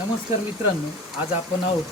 नमस्कार मित्रांनो, आज आपण आहोत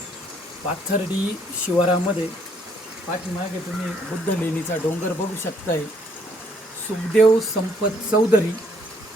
पाथर्डी शिवारामध्ये. पाठीमागे तुम्ही बुद्ध लेणीचा डोंगर बघू शकताय. सुखदेव संपत चौधरी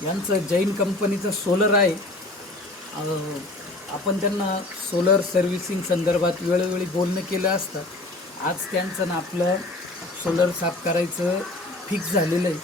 यांचं जैन कंपनीचं सोलर आहे. आपण त्यांना सोलर सर्व्हिसिंग संदर्भात वेळोवेळी बोलणं केलं असतं. आज त्यांचं ना आपलं सोलर साफ करायचं फिक्स झालेलं आहे.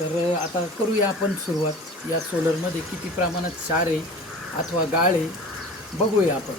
तर आता करूया आपण सुरुवात. या सोलरमध्ये किती प्रमाणात क्षार आहे अथवा गाळ आहे बघूया आपण.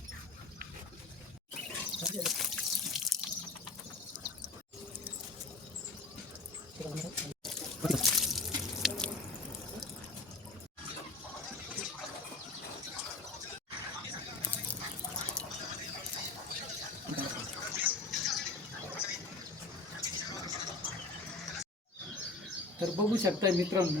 तर बघू शकता मित्रांनो,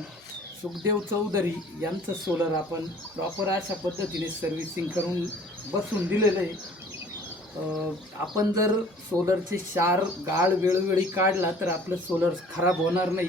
सुखदेव चौधरी यांचं सोलर आपण प्रॉपर अशा पद्धतीने सर्व्हिसिंग करून बसून दिलेलं आहे. आपण जर सोलरचे क्षार गाळ वेळोवेळी काढला तर आपलं सोलर खराब होणार नाही.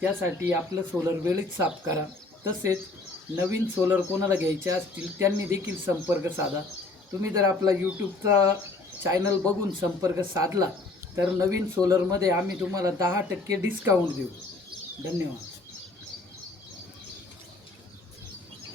त्यासाठी आपलं सोलर वेळीच साफ करा. तसेच नवीन सोलर कोणाला घ्यायचे असतील त्यांनी देखील संपर्क साधा. तुम्ही जर आपला यूट्यूबचा चॅनल बघून संपर्क साधला तर नवीन सोलरमध्ये आम्ही तुम्हाला 10% डिस्काउंट देऊ. धन्यवाद.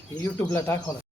हे यूट्यूबला टाकावं.